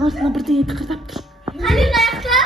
Менің артына бірдеңе қырдап тұр. Қане аяқта?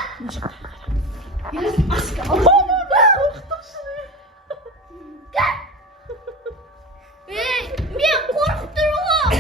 Мен қорқып тұрмын ғой.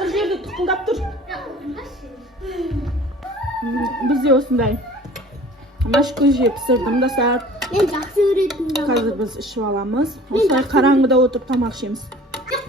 Бір жерде тұқылдап тұр. Бізде осындай машкөже жеп пісірдім да сәт. Мен жақсы көретінмін. Қазір біз ішіп аламыз. Осылай қараңғыда отырып тамақ ішеміз.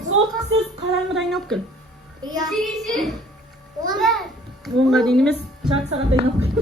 Сол сіз қараңғыда айналып кел. Иә. Онға дейін емес, жарты сағатта айналып кел.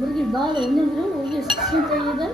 Bir kez dağda oynuyorum, o kez kışıntıya yedim.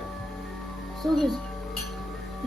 Сол kez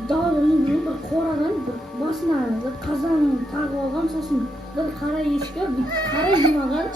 dağda oynuyorum, bir koradan basına kazanın tağып alған, сосын bir қара ешкі, қара жинаған.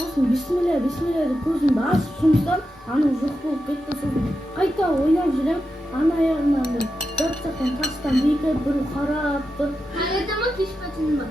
Сосын бисмилля деп көзімді ашып жұмыстан, аны жоқ болып кетті. Сосын қайта ойнап жүрем, ана аяғынан бір зат жақтан тастан бекіп, бір қарап тұр. Таңертең ма, кеш пе, түн бе?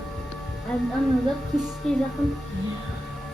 Ана зат кешке жақын.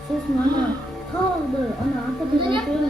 Сосын ана қалды, ана атадан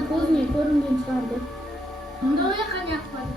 көзіне көрінген шығарды. Доя қане қойды?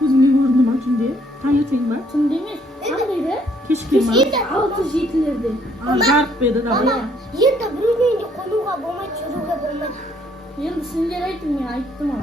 Көзіңе көрінді ма түнде? Таңертең ба? Түнде емес, қандай да? Кешке ма? 6-7-лерде. Жарық беді да. Енді біреуіне қонуға болмайды, жүруге болмайды. Енді сендер айттың, мен айттым ал.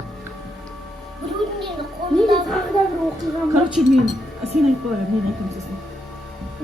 Біреуіне Менде қонуға тағы да бір оқиғам бар. Короче, сен айтып алайын, мен айтамын сіздің.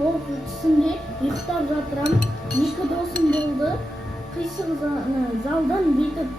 Ол түсінде ұйықтап жатырам, екі досым болды. Қисық залдан бүйтіп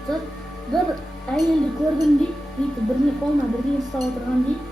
бір әйелді көрдім дейді, бүйтіп біріне қолына бірдеңе ұстап отырған дейді.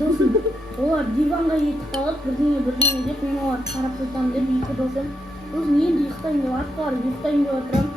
Сосын олар диванға кетіп қалып, бірдеңе деп, мен оларды қарап жатамын деп, екі досым. Сосын енді ұйықтайын деп, артқа барып ұйықтайын деп отырам.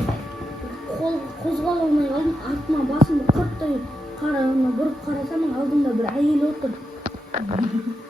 Қозғала алмай қалдым, артыма басымды құрттай бұрып қарасам, алдымда бір әйел отыр.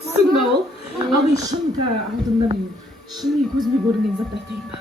Түсің ба ол? Ал мен шын алдында мен шын көзіме көрінген затты айтайын ба?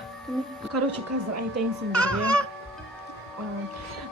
Короче, қазір айтайын сендерге.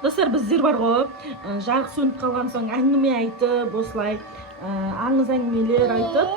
Достар, біздер бар ғой, жарық сөніп қалған соң әңгіме айтып, осылай аңыз әңгімелер айтып,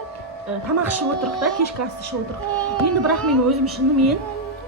тамақ ішіп отырық та, кешкі асты ішіп отырық. Енді бірақ мен өзім шынымен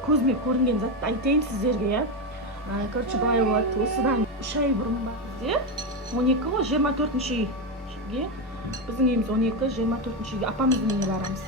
көзіме көрінген затты айтайын сіздерге. Короче, былай болады, осыдан 3 ай бұрын ба бізде 12 ғой, 24-ші үйге, біздің үйіміз 12, 24-ші үйге апамыздың үйіне барамыз.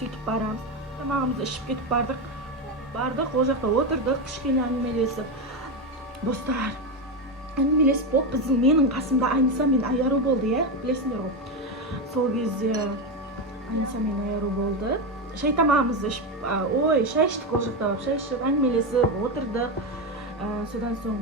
Сөйтіп барамыз, тамағымызды ішіп кетіп бардық, ол жақта отырдық, кішкене әңгімелесіп. Достар, әңгімелесіп болып, менің қасымда Айниса мен Айару болды, иә? Білесіңдер ғой. Сол кезде Айниса мен Айару болды. Шай тамағымызды ішіп, шай іштік ол жақта болып, шай ішіп, әңгімелесіп, отырдық. Содан соң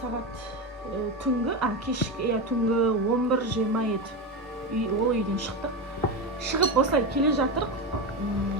сағат түнгі 11:20 еді. Ол үйден шықтық. Шығып осылай келе жатырық.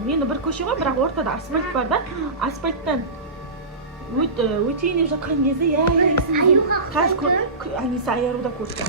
Мені бір көше ғой, бірақ ортада асфальт бар да, асфальттан өтейін деп жатқан кезде, Айниса Айаруда көрді.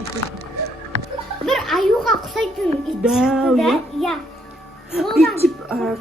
Бір аюға ұқсайтын ит шықты да? Иә.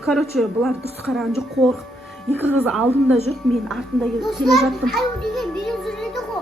Короче, бұлар дұрыс қараған жоқ, қорқып. Екі қыз алдында жүріп, мен артында келе жаттым. Аю деген беріп жүреді ғой.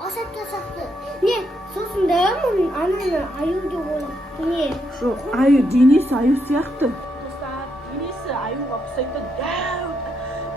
Асатқа сақты. Не, сосын да ананы аю деп ойлап. Не? Жоқ, аю денесі аю сияқты. Достар, денесі аюға ұқсайды, дәу.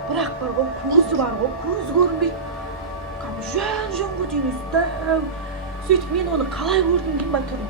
Бірақ бар ғой, көзі бар ғой, көзі көрінбейді. Жөн-жөнгі денесі, дәу. Сөйтіп мен оны қалай көрдім деймін ба тұрмын.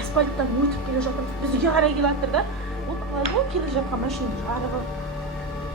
Асфальттан өтіп келе жатырмыз. Біз үйге қарай келе жатыр да. Ол қалай ғой, келе жатқан машина жарығы.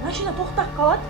Машина тоқтап қалады.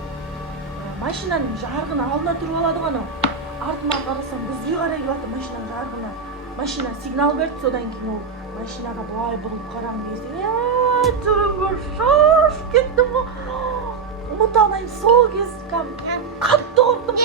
Машинаның жарығын алдына тұрып алады ғана. Артыма қарасам, біз үйге қарай келе жатыр машинаның жарығына. Машина сигнал берді, содан кейін ол машинаға былай бұрылып қараған кезде, түрімгі шашып кеттім ғой. Ұмыта алмаймын, сол кез қатты қорықтым,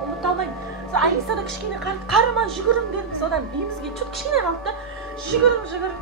ұмыта алмаймын. Айниса да кішкене қарама жүгірім дедім, содан үйімізге чүт кішкене қалды да. Жүгірім дедім,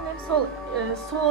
сол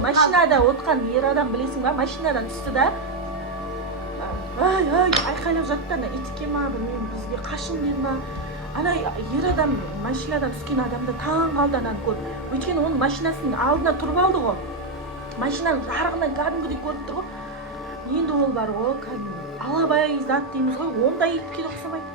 машинада отқан ер адам білесің ба, машинадан түсті да. Айқайлап жатты, итке ма, білмеймін, бізге қашын деді ма. Ана ер адам, машинадан түскен адамды таң қалды ананы көріп. Өйткені оның машинасының алдына тұрып алды ғой. Машинаның жарығынан кәдімгідей көріп тұр ғой. Енді ол бар ғой, алабай зат дейміз ғой, ондай итке де ұқсамайды.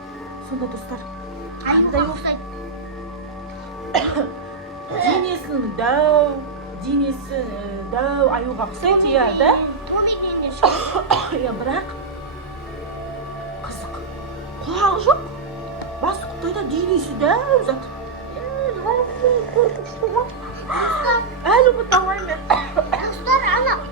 Сонда достар, қандай ұқсайды? Денесі дәу аюға ұқсайды, иә, да? Бірақ қызық, құлағы жоқ, басы құттайда денесі дәу зат. әлі ұмыта алмаймын мен. Достар, ана.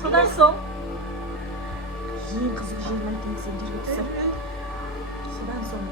Содан соң ең қызық жерін айтайын сендерге түсір. Содан соң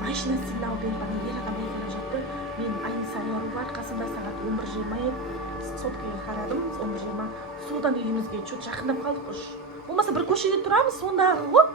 машина сигнал беріп ер адам келе жатты. Мен Айниса аяру бар, қасымда сағат 11:20 еді. Соткаға қарадым, 11:20. Содан үйімізге чөт жақындап қалдық қош. Болмаса бір көшеде тұрамыз, сондағы ғой.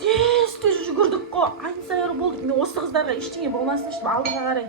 Тез жүгірдік қой. Айниса аяру болдық. Мен осы қыздарға ештеңе болмасын үшін алдыға қарай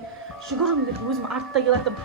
жүгірім деп өзім артта келатым.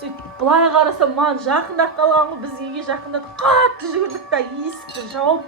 Сөйтіп былай қарасам маған жақындап қалған ғой. Біз үйге жақындадық. Қатты жүгірдік та есікті жауып.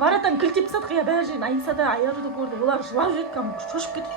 Баратан кілтеп тастадық. Я бәрі жерін Айнисада аяруды көрді. Олар жылап жүреді, кәдімгі шошып кетіп.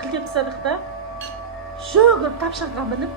Кілтеп тастадық та жүгіріп тапшанға мініп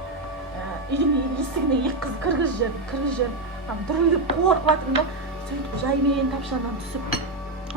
үйдің есігіне екі қыз кіргіз жерін там дүрілдеп қорқып жатырмын да. Сөйтіп жаймен тапшаннан түсіп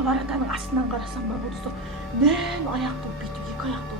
Баратаның астынан қарасам бар болды тұр. Мен аяқты бүйтіп екі аяқты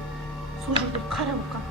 сол жерде қарап отқан.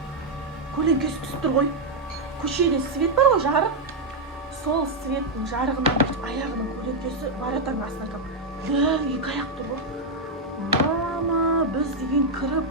Көлеңкесі түсіп тұр ғой. Көшеде свет бар ғой, жарық. Сол светтің жарығынан бүйтіп аяғының көлеңкесі Баратаның астына кіріп. Екі аяқ тұр ғой. Мама, біз деген кіріп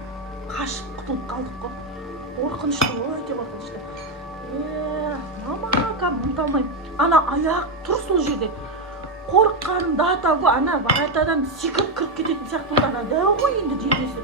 қашып құтылып қалдық қой. Қорқынышты, өте қорқынышты. Мама, ұмыта алмаймын. Ана аяқ тұр сол жерде. Қорыққаным дата ғой, ана Баратадан секіріп кіріп кететін сияқты болды. Ана дәу ғой енді жейдесі.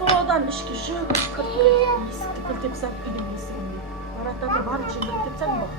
Содан ішке жүгіріп кіріп есікті кілтеп тастап үйдің есігінде. Баратаны барып жүгіріп кілтеп тастадым ғой.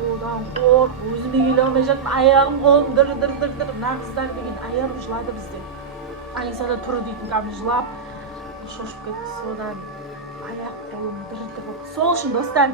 Содан қорқып өзіме келе алмай жаттым. Аяғым қолым дір. Нағыздар деген аяру жылады бізде. Айнисада тұры дейтін кәдімгі жылап шошып кетті. Содан аяқ қолым дір болды. Сол үшін достар,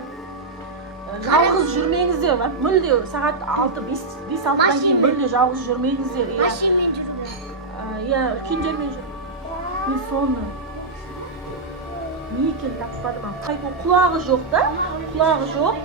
жалғыз жүрмеңіздер. Мүлде сағат 5-6-дан кейін мүлде жалғыз жүрмеңіздер. Машинамен жүрмін. Иә, үлкен жермен жүр. Мен соны не екен таппадым. Құлағы жоқ да? Құлағы жоқ.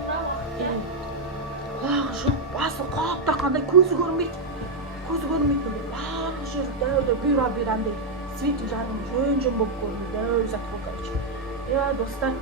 Құлағы жоқ. Басы қапта қандай, көзі көрінбейді. Барлық жер дәу бұйра-бұйрандай. Светің жарығын жөн болып көрінді. Дәу зат қой, короче. Достар,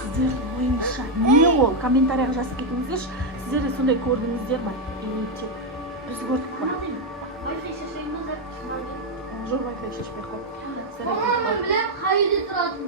сіздердің ойыңызша не ол? Комментарияға жазып кетіңіздерші. Сіздер де сондай көрдіңіздер ме? Біз көрдік па? Wi-Fi шешеміз Жоқ, Wi-Fi шешпей қой. білем, қайда тұратын?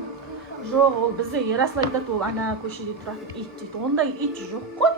Жоқ, ол бізде Ерасыл айтады, ол ана көшеде тұратын ит дейді. Ондай ит жоқ қой.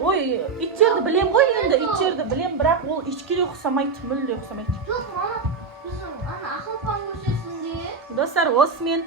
Ой, иттерді білем ғой енді, иттерді білем, бірақ ол итке де ұқсамайды, мүлде ұқсамайды. Жоқ, мама, біздің Ақылпан көшесінде. Достар, осымен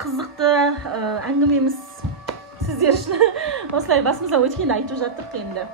қызықты әңгімеміз сіздер үшін осылай басымыздан өткенді айтып жаттық енді.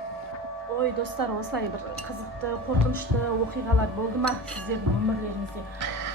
Ой, достар, осылай бір қызықты, қорқынышты оқиғалар болды ма? Сіздердің өмірлеріңізде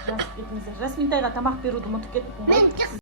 жазып кетіңіздер. Жасминтайға тамақ беруді ұмытып кеттім ғой.